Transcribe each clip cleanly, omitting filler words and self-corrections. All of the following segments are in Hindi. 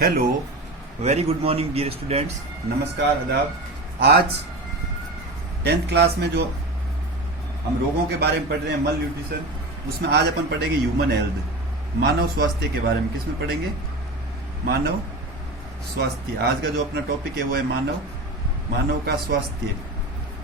Hello, very good morning dear students. नमस्कार, आदाब। आज 10th क्लास में जो हम रोगों के बारे में पढ़ रहे हैं, मल न्यूट्रिशन, उसमें आज अपन पढ़ेंगे ह्यूमन हेल्थ, मानव स्वास्थ्य के बारे में। किसमें पढ़ेंगे? मानव स्वास्थ्य। आज का जो अपना टॉपिक है वो है मानव का स्वास्थ्य,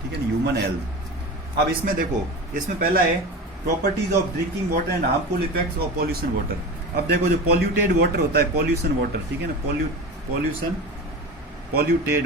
ठीक है ना, ह्यूमन हेल्थ। अब इसमें देखो, इसमें पहला है properties of drinking water and harmful effects of pollution water. अब देखो, जो पॉल्यूटेड वाटर होता है, पॉल्यूशन वाटर, ठीक है ना, पॉल्यूटेड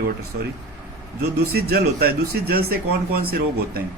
वाटर, सॉरी, जो दूषित जल होता है, दूषित जल से कौन कौन से रोग होते हैं,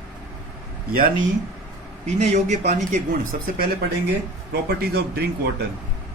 यानी पीने योग्य पानी के गुण। सबसे पहले पढ़ेंगे properties of drink water,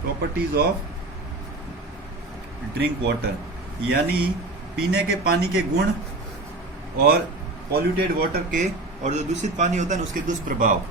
properties of drink water, यानी पीने के पानी के गुण, और पॉल्यूटेड वाटर के, और जो दूषित पानी होता है उसके दुष्प्रभाव।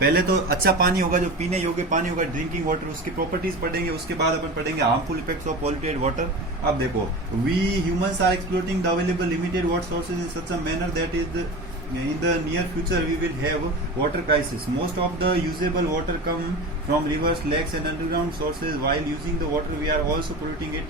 पहले तो अच्छा पानी होगा, जो पीने योग्य पानी होगा, ड्रिंकिंग वाटर, उसकी प्रॉपर्टीज पढ़ेंगे। उसके बाद अपन पढ़ेंगे harmful effects of polluted water. अब देखो, we humans are exploiting the available limited water sources in such a manner that is in the near future we will have water crisis. Most of the usable water come from rivers, lakes and underground sources. While using the water we are also polluting it.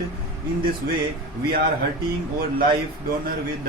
In this way we are hurting our life donor with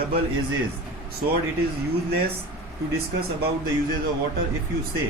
double edges sword. It is useless to discuss about the uses of water. If you say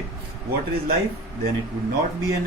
water is life, then it would not be an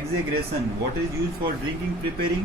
exaggeration. Water is used for drinking, preparing,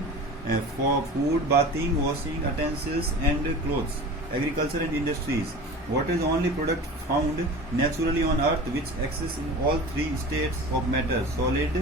for food, bathing, washing utensils and clothes, agriculture and industries. Water is the only product found naturally on earth which exists in all three states of matter: solid,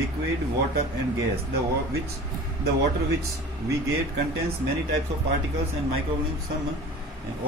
liquid, water and gas. The water which we get contains many types of particles and microorganisms. Some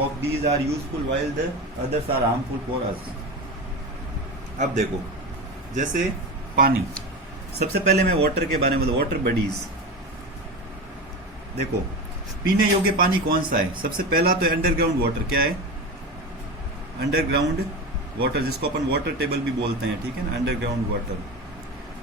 of these are useful while the others are harmful for us. अब देखो, जैसे पानी, सबसे पहले मैं वाटर के बारे में, वाटर बॉडीज देखो, पीने योग्य पानी कौन सा है? सबसे पहला तो अंडरग्राउंड वाटर। क्या है? अंडरग्राउंड वाटर, जिसको अपन वाटर टेबल भी बोलते हैं, ठीक है ना, अंडरग्राउंड वाटर।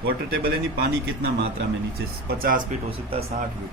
वाटर टेबल यानी पानी कितना मात्रा में नीचे, 50 फीट हो सकता है, 60 फीट।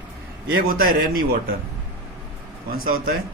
एक होता है रेनी वाटर। कौन सा होता है?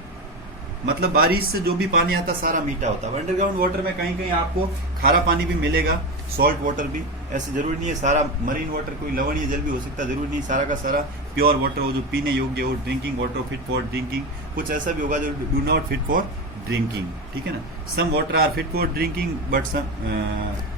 मतलब बारिश से जो भी पानी आता है सारा मीठा होता है। अंडरग्राउंड वाटर में कहीं कहीं आपको खारा पानी भी मिलेगा, सॉल्ट वाटर भी। ऐसे जरूरी नहीं है सारा मरीन वाटर, कोई लवणीय जल भी हो सकता है, जरूरी नहीं सारा का सारा प्योर वाटर हो जो पीने योग्य हो, drinking water fit for drinking. कुछ ऐसा भी होगा जो do not fit for drinking, ठीक है ना। Some water are fit for drinking but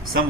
some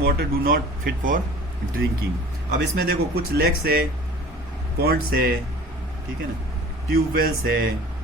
water do not fit for drinking. अब इसमें देखो, कुछ लेक्स है, पॉन्ड्स है, ठीक है ना, ट्यूबवेल्स है,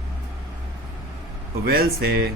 वेल्स है,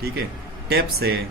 ठीक है, टैप्स है।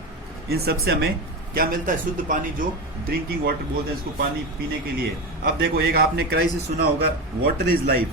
इन सब से हमें क्या मिलता है? शुद्ध पानी, जो ड्रिंकिंग वाटर बोलते हैं इसको, पानी पीने के लिए। अब देखो, एक आपने क्राइसिस सुना होगा, वाटर इज लाइफ,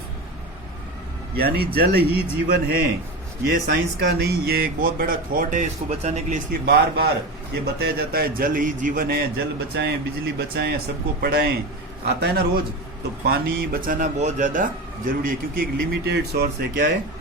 यानी जल ही जीवन है। ये साइंस का नहीं, ये एक बहुत बड़ा थॉट है। इसको बचाने के लिए इसलिए बार बार ये बताया जाता है, जल ही जीवन है, जल बचाएं, बिजली बचाएं, सबको पढ़ाएं। आता है ना रोज, तो पानी बचाना बहुत ज्यादा जरूरी है, क्योंकि एक लिमिटेड सोर्स है। क्या है?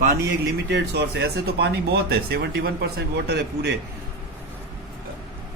पानी एक लिमिटेड सोर्स है। ऐसे तो पानी बहुत है, 71% वाटर है पूरे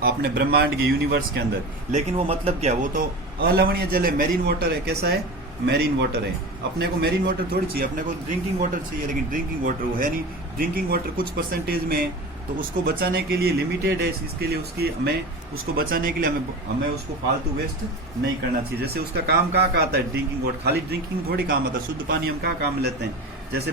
अपने ब्रह्मांड के, यूनिवर्स के अंदर। लेकिन वो मतलब क्या? वो तो अलवणीय जल है, मेरीन वाटर है। कैसा है? मेरीन वाटर है। अपने को मेरीन वाटर थोड़ी चाहिए, अपने को ड्रिंकिंग वाटर चाहिए, लेकिन ड्रिंकिंग वाटर वो है नहीं। ड्रिंकिंग वाटर कुछ परसेंटेज में है, तो उसको बचाने के लिए लिमिटेड है। इसके लिए हमें उसको बचाने के लिए हमें उसको फालतू वेस्ट नहीं करना चाहिए। जैसे उसका काम कहाँ का आता है? Drinking water. खाली ड्रिंकिंग थोड़ी काम आता है, शुद्ध पानी हम कहाँ काम लेते हैं? जैसे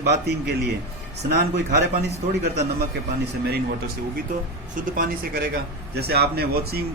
बाथिंग के लिए स्नान कोई खारे पानी से थोड़ी करता, नमक के पानी से, मेरीन वाटर से, वो भी तो शुद्ध पानी से करेगा। जैसे आपने वॉशिंग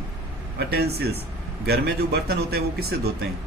अटेंसिल्स, घर में जो बर्तन होते हैं वो किससे धोते हैं?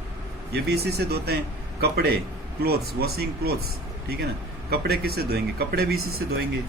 ये भी इसी से धोते हैं। कपड़े, क्लोथ्स, वॉशिंग क्लोथ्स, ठीक है ना, कपड़े किससे धोएंगे? कपड़े भी इसी से धोएंगे,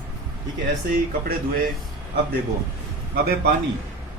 ठीक है। ऐसे ही कपड़े धोए। अब देखो, अब है पानी,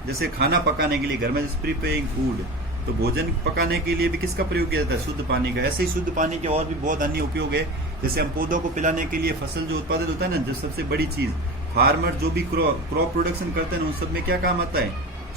जैसे खाना पकाने के लिए घर में, जैसे प्रिपेयरिंग फूड, तो भोजन पकाने के लिए भी किसका प्रयोग किया जाता है? शुद्ध पानी का। ऐसे ही शुद्ध पानी के और भी बहुत अन्य उपयोग है। जैसे हम पौधों को पिलाने के लिए, फसल जो उत्पादित होता है ना, जो सबसे बड़ी चीज, फार्मर जो भी क्रॉप प्रोडक्शन करते हैं उन सब में क्या काम आता है?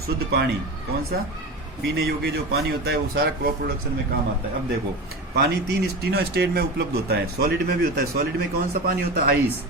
शुद्ध पानी। कौन सा? पीने योग्य जो पानी होता है वो सारा क्रॉप प्रोडक्शन में काम आता है। अब देखो, पानी तीनों स्टेट में उपलब्ध होता है। सॉलिड में भी होता है। सॉलिड में कौन सा पानी होता है? आइस,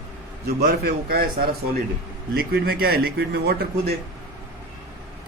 जो बर्फ है वो क्या है? सारा सॉलिड। लिक्विड में क्या है? लिक्विड में वाटर खुद है।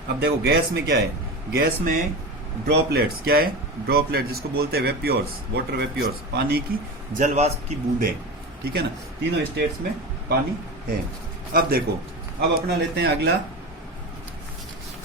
अब देखो, गैस में क्या है? गैस में ड्रॉपलेट्स। क्या है? ड्रॉपलेट, जिसको बोलते हैं वेप्योर्स, वाटर वेप्योर्स, पानी की जलवाष्प की बूंदें, ठीक है ना। तीनों स्टेट्स में पानी है। अब देखो, अब अपना लेते हैं अगला,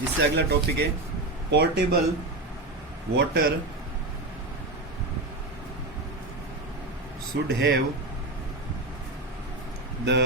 इससे अगला टॉपिक है portable water should have the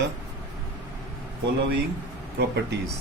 following properties।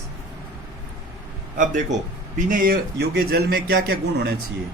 अब देखो पीने योग्य जल में क्या क्या गुण होने चाहिए,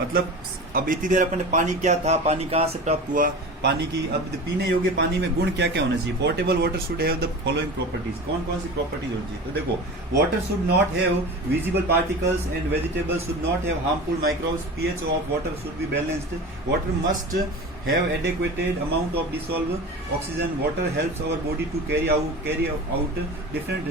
मतलब अब इतनी देर अपन ने पानी क्या था, पानी कहाँ से प्राप्त हुआ, पानी की, अब पीने योग्य पानी में गुण क्या क्या होना चाहिए। Portable water should have the following properties, कौन कौन सी प्रॉपर्टीज होनी चाहिए। तो देखो water should not have visible particles and vegetables should not have harmful microbes, pH of water should be balanced, water must have adequate amount of dissolved oxygen, water helps our body to carry out different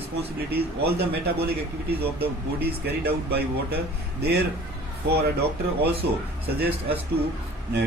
responsibilities, all the metabolic activities of the body is carried out by water, therefore a doctor also suggests us to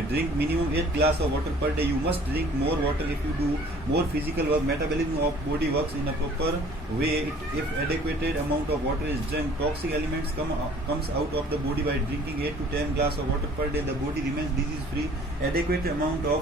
drink minimum 8 glass of water per day, you must drink more water if you do more physical work, metabolism of body works in a proper way, if adequate amount of water is drunk, toxic elements comes out of the body by drinking 8 to 10 glass of water per day, the body remains disease free, adequate amount of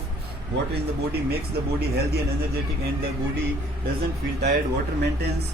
water in the body makes the body healthy and energetic and the body doesn't feel tired, water maintains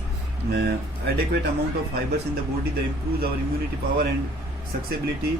adequate amount of fibers in the body that improves our immunity power and susceptibility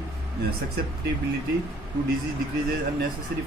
to disease, decreases unnecessary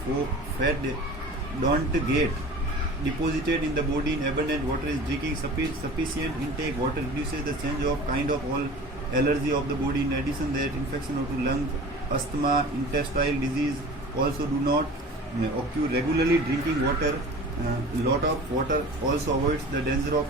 fat don't get deposited in the body in abundant, water is drinking sufficient intake, water reduces the change of kind of all allergy of the body, in addition that infection of lung, asthma, intestinal disease also do not occur, regularly drinking water, lot of water also avoids the danger of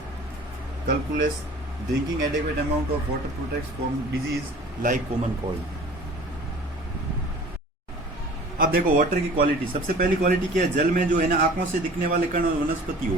calculus, drinking adequate amount of water protects from disease like common cold। अब देखो वाटर की क्वालिटी, सबसे पहली क्वालिटी क्या है, जल में जो है ना आंखों से दिखने वाले कण और वनस्पति हो,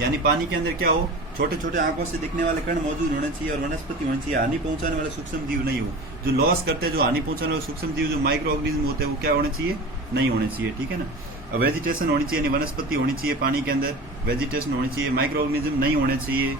यानी पानी के अंदर क्या हो, छोटे छोटे आंखों से दिखने वाले कण मौजूद होने चाहिए और वनस्पति होनी चाहिए, हानि पहुंचाने वाले सूक्ष्म जीव नहीं हो, जो लॉस करते हैं, जो हानि पहुंचाने वाले सूक्ष्म जीव जो माइक्रो ऑर्गेनिज्म होते हैं वो क्या होने चाहिए, नहीं होने चाहिए, ठीक है ना। अब वेजिटेशन होनी चाहिए, यानी वनस्पति होनी चाहिए, पानी के अंदर वेजिटेशन होनी चाहिए, माइक्रो ऑर्गेनिज्म नहीं होने चाहिए,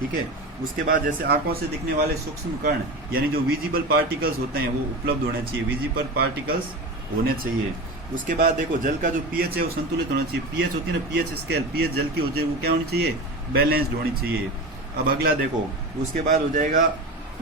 ठीक है। उसके बाद जैसे आंखों से दिखने वाले सूक्ष्म कण यानी जो विजिबल पार्टिकल्स होते हैं वो उपलब्ध होने चाहिए, विजिबल पार्टिकल्स होने चाहिए। उसके बाद देखो जल का जो पीएच है वो संतुलित होना चाहिए, पीएच होती है ना, पीएच स्केल, पीएच जल की हो जाए वो क्या होनी चाहिए, बैलेंस्ड होनी चाहिए। अब अगला देखो उसके बाद हो जाएगा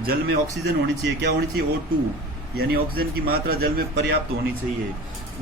जल में ऑक्सीजन होनी चाहिए, क्या होनी चाहिए, O2 यानी ऑक्सीजन की मात्रा जल में पर्याप्त होनी चाहिए।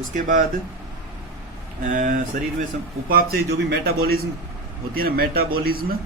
उसके बाद शरीर में उपापचय जो भी मेटाबॉलिज्म होती है ना, मेटाबॉलिज्म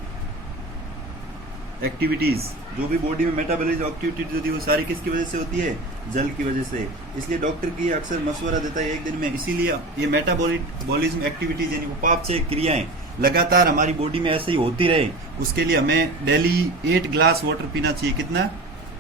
एक्टिविटीज, जो भी बॉडी में मेटाबॉलिज्म एक्टिविटीज होती है वो सारी किसकी वजह से होती है, जल की वजह से। इसलिए डॉक्टर की अक्सर मशवरा देता है एक दिन में, इसीलिए ये मेटाबॉलिज्म एक्टिविटीज यानी उपापचय क्रियाएं लगातार हमारी बॉडी में ऐसे ही होती रहे, उसके लिए हमें डेली 8 ग्लास वाटर पीना चाहिए। कितना,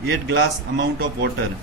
8 ग्लास अमाउंट ऑफ वाटर,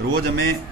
रोज हमें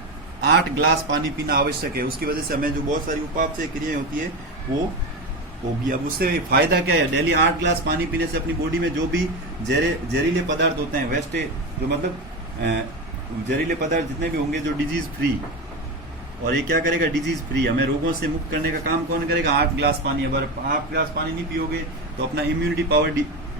8 ग्लास पानी पीना आवश्यक है। उसकी वजह से हमें जो बहुत सारी उपापचय क्रियाएं होती है वो होगी। अब उससे फायदा क्या है, डेली 8 ग्लास पानी पीने से अपनी बॉडी में जो भी जहरीले पदार्थ होते हैं, वेस्ट जो मतलब जहरीले पदार्थ जितने भी होंगे जो डिजीज फ्री, और ये क्या करेगा, डिजीज फ्री, हमें रोगों से मुक्त करने का काम कौन करेगा, 8 ग्लास पानी। अगर 8 ग्लास पानी नहीं पियोगे तो अपना इम्यूनिटी पावर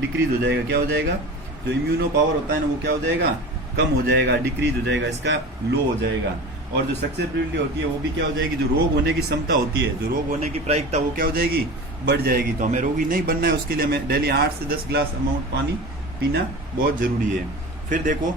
डिक्रीज हो जाएगा, क्या हो जाएगा, जो इम्यूनो पावर होता है ना वो क्या हो जाएगा, कम हो जाएगा, डिक्रीज हो जाएगा, इसका लो हो जाएगा। और जो सक्सेसिबिलिटी होती है वो भी क्या हो जाएगी, जो रोग होने की क्षमता होती है, जो रोग होने की प्रायिकता वो क्या हो जाएगी, बढ़ जाएगी। तो हमें रोगी नहीं बनना है, उसके लिए हमें डेली 8 से 10 ग्लास अमाउंट पानी पीना बहुत जरूरी है। फिर देखो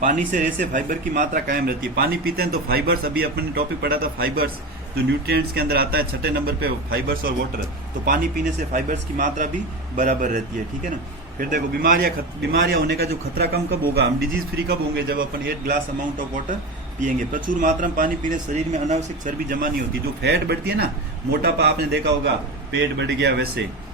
पानी से रेसे फाइबर की मात्रा कायम रहती है, पानी पीते हैं तो फाइबर्स, अभी अपन ने टॉपिक पढ़ा था फाइबर्स जो न्यूट्रिएंट्स के अंदर आता है, 6 नंबर पे फाइबर्स और वाटर, तो पानी पीने से फाइबर्स की मात्रा भी बराबर रहती है, ठीक है ना। फिर देखो बीमारियां होने का जो खतरा कब होगा, हम डिजीज फ्री कब होंगे, जब अपन 8 ग्लास अमाउंट ऑफ वाटर पियेंगे। प्रचुर मात्रा में पानी पीने शरीर में अनावश्यक चर्बी जमा नहीं होती, जो फैट बढ़ती है ना, मोटापा आपने देखा होगा, पेट बढ़ गया वैसे,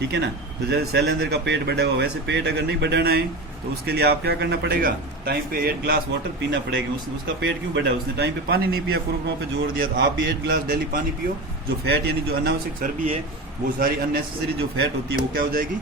ठीक है ना, तो जैसे शैलेंद्र का पेट बढ़ा हुआ वैसे पेट अगर नहीं बढ़ाना है तो उसके लिए आप क्या करना पड़ेगा, टाइम पे 8 ग्लास वाटर पीना पड़ेगा। उसका पेट क्यों बढ़ा, उसने टाइम पे पानी नहीं पिया, कुरकुरों पे जोर दिया। तो आप भी 8 ग्लास डेली पानी पियो, जो फैट यानी जो अनावश्यक चर्बी है वो सारी अननेसेसरी जो फैट होती है वो क्या हो जाएगी,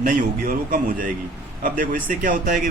नहीं होगी और वो कम हो जाएगी। अब देखो इससे क्या होता है कि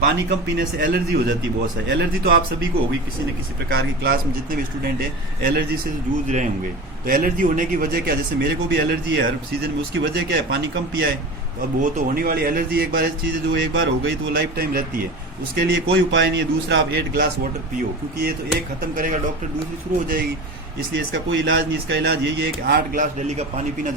पानी कम पीने से एलर्जी हो जाती है बहुत सारी। एलर्जी तो आप सभी को होगी, किसी न किसी प्रकार की, क्लास में जितने भी स्टूडेंट हैं एलर्जी से जूझ रहे होंगे। तो एलर्जी होने की वजह क्या, जैसे मेरे को भी एलर्जी है हर सीजन में, उसकी वजह क्या है, पानी कम पिया है। तो अब वो तो होने वाली एलर्जी एक बार ऐसी चीज़ है जो एक बार हो गई तो वो लाइफ टाइम रहती है, उसके लिए कोई उपाय नहीं है दूसरा आप 8 ग्लास वाटर पियो, क्योंकि ये तो एक खत्म करेगा डॉक्टर, दूसरी शुरू हो जाएगी, इसलिए इसका कोई इलाज नहीं। इसका इलाज यही है कि 8 ग्लास डेली का पानी पीना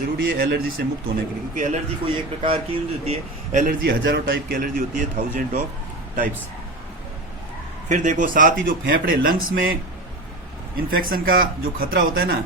जरूरी है एलर्जी से मुक्त होने के लिए, क्योंकि एलर्जी कोई एक प्रकार की होती है, एलर्जी हजारों टाइप की एलर्जी होती है, 1000 ऑफ टाइप्स। फिर देखो साथ ही जो फेफड़े लंग्स में इन्फेक्शन का जो खतरा होता है ना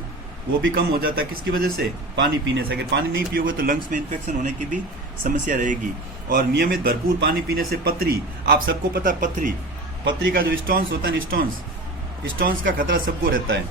वो भी कम हो जाता है। किसकी वजह से? पानी पीने से। अगर पानी नहीं पियोगे तो लंग्स में इन्फेक्शन होने की भी समस्या रहेगी। और नियमित भरपूर पानी पीने से पथरी, आप सबको पता है पथरी का जो स्टोन्स होता है स्टोन्स का खतरा सबको रहता है,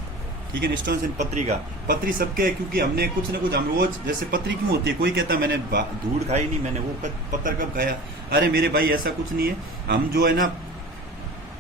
ठीक है। स्टोन्स इन पथरी सबके है, क्योंकि हमने कुछ ना कुछ हम रोज, जैसे पथरी क्यों होती है, कोई कहता है मैंने धूल खाई नहीं, मैंने वो पत्थर कब खाया, अरे मेरे भाई ऐसा कुछ नहीं है। हम जो है ना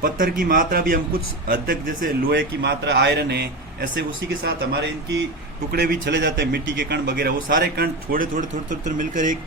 पत्थर की मात्रा भी हम कुछ हद तक, जैसे लोहे की मात्रा, आयरन है, ऐसे उसी के साथ हमारे इनकी टुकड़े भी चले जाते हैं, मिट्टी के कण वगैरह, वो सारे कण थोड़े थोड़े मिलकर एक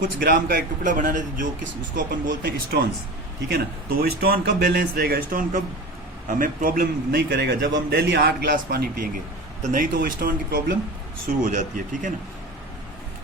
कुछ ग्राम का एक टुकड़ा बना देते, जो किस उसको अपन बोलते हैं स्टोन्स, ठीक है ना। तो वो स्टोन कब बैलेंस रहेगा, स्टोन कब हमें प्रॉब्लम नहीं करेगा, जब हम डेली 8 ग्लास पानी पियेंगे, तो नहीं तो वो स्टोन की प्रॉब्लम शुरू हो जाती है, ठीक है ना।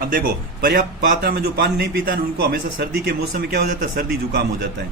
अब देखो पर्याप्त मात्रा में जो पानी नहीं पीता है उनको हमेशा सर्दी के मौसम में क्या हो जाता है, सर्दी जुकाम हो जाता है,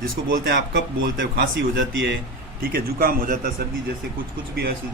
जिसको बोलते हैं आप कफ बोलते हो, खांसी हो जाती है, ठीक है, जुकाम हो जाता है, सर्दी जैसे कुछ भी ऐसे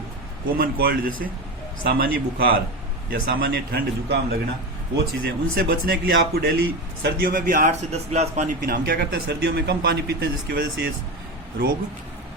कॉमन कोल्ड, जैसे सामान्य बुखार या सामान्य ठंड जुकाम लगना, वो चीजें, उनसे बचने के लिए आपको डेली सर्दियों में भी 8 से 10 ग्लास पानी पीना। हम क्या करते हैं, सर्दियों में कम पानी पीते हैं, जिसकी वजह से ये रोग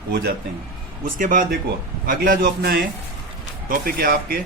हो जाते हैं। उसके बाद देखो अगला जो अपना है टॉपिक है आपके,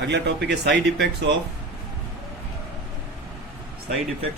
अगला टॉपिक है side effects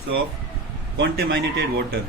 of contaminated water,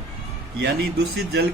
यानी दूषित जल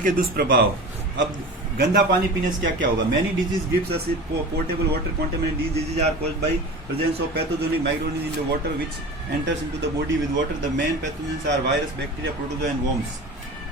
के दुष्प्रभाव। अब गंदा पानी पीने से क्या क्या होगा, many disease gives us portable water contaminated diseases are caused by presence of pathogenic microorganisms in the water which enters into the body with water. The main pathogens are virus, bacteria, protozoa and worms.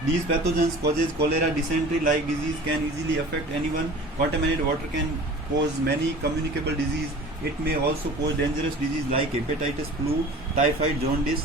These pathogens causes cholera, dysentery like disease can easily affect anyone. Contaminated water can cause many communicable disease. It may also cause dangerous disease like hepatitis, flu, typhoid, jaundice,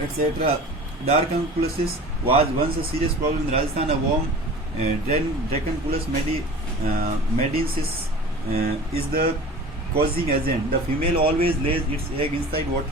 etc. Dracunculosis was once a serious problem in Rajasthan. A worm, Dracunculus medinsis, is the causing agent. The female always lays its egg inside water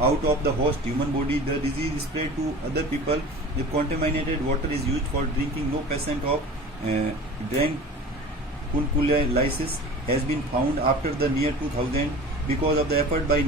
out of the host human body. The disease is spread to other people if contaminated water is used for drinking. No patient of Dracunculitis has been found after the year 2000 because of the effort by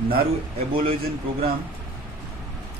Naru abolition program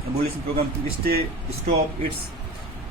to stop its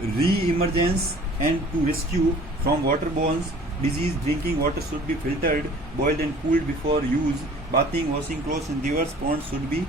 re-emergence and to rescue from waterborne disease. Drinking water should be filtered, boiled and cooled before use. Bathing, washing clothes in rivers, ponds should be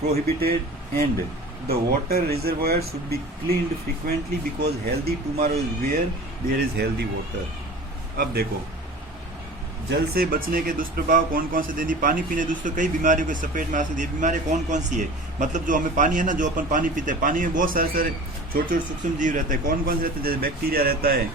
prohibited, and the water reservoirs should be cleaned frequently because healthy tomorrow is where there is healthy water. अब देखो जल से बचने के दुष्प्रभाव कौन कौन से देनी, पानी पीने दूसरे कई बीमारियों के चपेट में आ सकती है। बीमारियां कौन कौन सी है, मतलब जो हमें पानी है ना, जो अपन पानी पीते हैं, पानी में बहुत सारे छोटे सूक्ष्म जीव रहते हैं। कौन कौन से रहते हैं, जैसे बैक्टीरिया रहता है,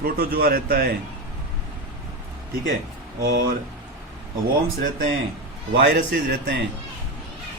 प्रोटोजोआ रहता है, ठीक है, और वॉर्म्स रहते हैं, वायरसेस रहते हैं,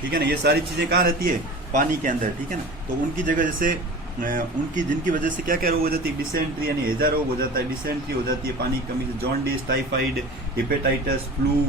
ठीक है ना। ये सारी चीजें कहाँ रहती है, पानी के अंदर, ठीक है ना। तो उनकी जगह जैसे जिनकी वजह से क्या क्या रोग हो जाती है, डिसेंट्री यानी हैजा रोग हो जाता है, डिसेंट्री हो जाती है पानी की कमी से, जॉन्डिस, टाइफाइड, हेपेटाइटिस, फ्लू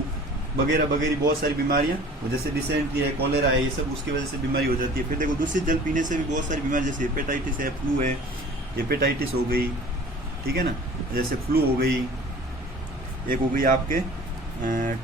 वगैरह वगैरह बहुत सारी बीमारियां, जैसे डिसेंट्री है, कॉलेरा है, ये सब उसकी वजह से बीमारी हो जाती है। फिर देखो दूषित जल पीने से भी बहुत सारी बीमारी, जैसे हेपेटाइटिस है, फ्लू है, हेपेटाइटिस हो गई, ठीक है ना, जैसे फ्लू हो गई, एक हो गई आपके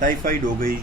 टाइफाइड हो गई,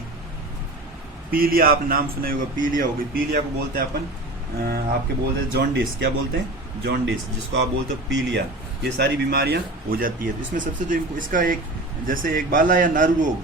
पीलिया, आप नाम सुना होगा, पीलिया हो गई, पीलिया को बोलते हैं अपन आपके बोलते हैं जॉन्डिस, क्या बोलते हैं, जॉन्डिस, जिसको आप बोलते हो पीलिया। ये सारी बीमारियां हो जाती है। तो इसमें सबसे जो इसका एक, जैसे एक बाला या नारू रोग,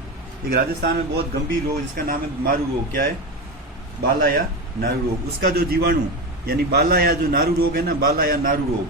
एक राजस्थान में बहुत गंभीर रोग जिसका नाम है मारू रोग, क्या है, बाला या नारू रोग। उसका जो जीवाणु यानी बाला या जो नारू रोग है ना, बाला या नारू रोग,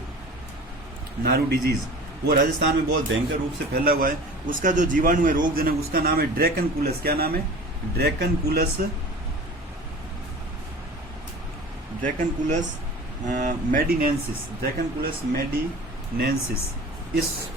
नारू डिजीज, वो राजस्थान में बहुत भयंकर रूप से फैला हुआ है। उसका जो जीवाणु है रोग जनक, उसका नाम है ड्रैकनकुलस, क्या नाम है, ड्रैकनकुलस मेडिनेंसिस, ड्रैकनकुलस मेडिनेंसिस। इस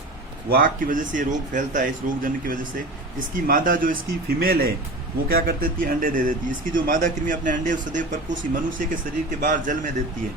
वाग की वजह से ये रोग फैलता है, इस रोग जन की वजह से। इसकी मादा जो इसकी फीमेल है वो क्या कर देती है, अंडे दे देती है। इसकी जो मादा कृमि अपने अंडे सदैव परपोषी मनुष्य के शरीर के बाहर जल में देती है,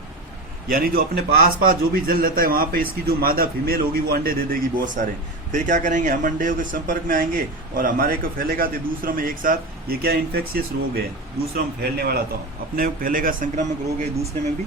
यानी जो अपने आस पास जो भी जल रहता है वहां पे इसकी जो मादा फीमेल होगी वो अंडे दे देगी बहुत सारे। फिर क्या करेंगे, हम अंडे के संपर्क में आएंगे और हमारे को फैलेगा, तो दूसरों में एक साथ, ये क्या इन्फेक्शियस रोग है, दूसरों में फैलने वाला, तो अपने को फैलेगा, संक्रामक रोग है, दूसरे में भी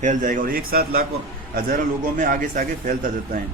फैल जाएगा और एक साथ लाखों हजारों लोगों में आगे से आगे फैलता जाता है।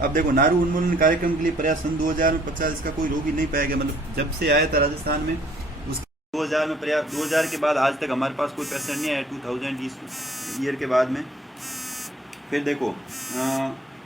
अब देखो नारू उन्मूलन कार्यक्रम के लिए प्रयास सन 2050 इसका कोई रोगी नहीं पाया गया, मतलब जब से आया था राजस्थान में, उसके 2000 में पर्याप्त, 2000 के बाद आज तक हमारे पास कोई पेशेंट नहीं आया 2000 इस ईयर के बाद में। फिर देखो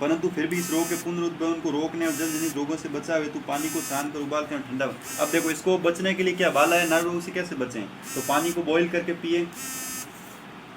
परंतु फिर भी इस रोग के पुनरुद्भवन को रोकने और जलजनित रोगों से बचाव हेतु पानी को छान कर उबाल कर ठंडा। अब देखो इसको बचने के लिए क्या बाला है, नाड़ रोग से कैसे बचें, तो पानी को बॉईल करके पिए,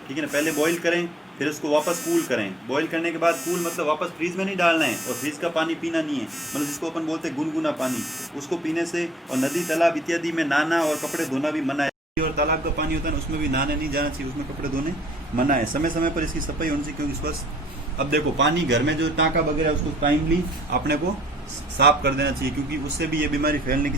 ठीक है ना। पहले बॉईल करें फिर उसको वापस कूल करें। बॉईल करने के बाद कूल मतलब वापस फ्रीज में नहीं डालना है, और फ्रीज का पानी पीना नहीं है, मतलब जिसको अपन बोलते हैं गुनगुना पानी, उसको पीने से। और नदी तालाब इत्यादि में नहाना और कपड़े धोना भी मना है। और तालाब का पानी होता है उसमें भी नहाने नहीं जाना चाहिए, उसमें कपड़े धोने मना है। समय समय पर इसकी सफाई होनी चाहिए क्योंकि स्वस्थ। अब देखो पानी घर में जो टाँका वगैरह उसको टाइमली अपने को साफ कर देना चाहिए क्योंकि उससे भी ये बीमारी फैलने की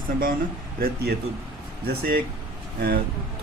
संभावना रहती है। तो जैसे एक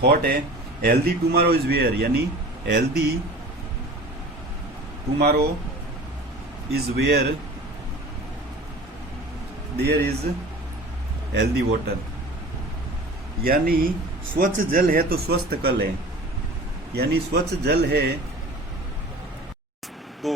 थॉट है, हेल्दी टुमारो इज वेयर, यानी healthy tomorrow is where there is healthy water, यानी स्वच्छ जल है तो स्वस्थ कल है, यानी स्वच्छ जल है तो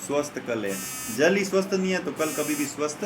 स्वस्थ कल है। जल ही स्वस्थ नहीं है तो कल कभी भी स्वस्थ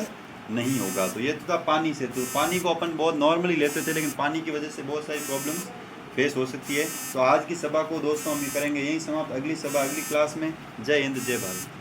नहीं होगा। तो ये था पानी से। तो पानी को अपन बहुत नॉर्मली लेते थे लेकिन पानी की वजह से बहुत सारी प्रॉब्लम्स फेस हो सकती है। तो आज की सभा को दोस्तों हम करेंगे यही समाप्त। अगली सभा अगली क्लास में। जय हिंद जय भारत।